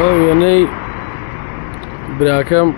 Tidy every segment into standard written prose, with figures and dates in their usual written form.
وێنەی براکەم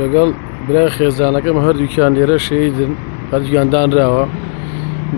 لەگەڵ برای خێزانەکەم هەردووکیان لێرە شەهیدن، هەردووکیان دانراوە.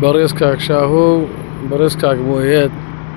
بەڕێز کاک شاهۆ و بەڕێز کاک مۆیەت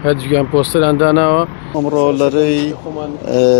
هەردووکیان پۆستەران داناوە. ئەمڕۆ لەرەی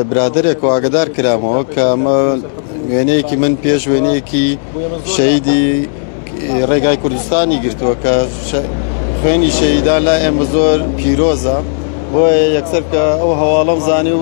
برادێک ئاگدار کرامەوە کە ئەمە وێنەیەکی من پێش وێنەیەکی شەهیدی ڕێگای کوردستانی گرتووە کە خوێنی شەهیدان لای ئێمە زۆر پیرۆزە، بۆیە یەکسەر کە ئەو هەواڵەم زانی و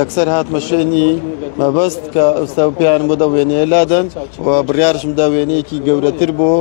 یەکسەر هاتمە شوێنی مەبەست کە ئەوستا پیان بۆ دە وێنەیە لادەن و بڕیارشمدا وێنەیەکی گەورەتر بۆ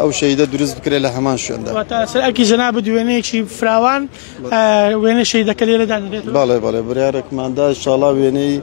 ئەو شەهیدە دروست بکرێت لە هەمان شوێندا. سەرئەکی جەنابەت وێنەیەکی فراوان وێنە شەهیدەکە لێرە دانرێتەوە؟ بەڵێ بەڵێ بڕیارێکماندا ئینشاڵڵا وێنەی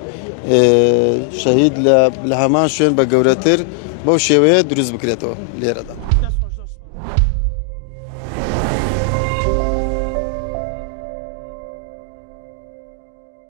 شەهید لە هەمان شوێن بە گەورەتر بەو شێوەیە دروست بکرێتەوە لێرەدا.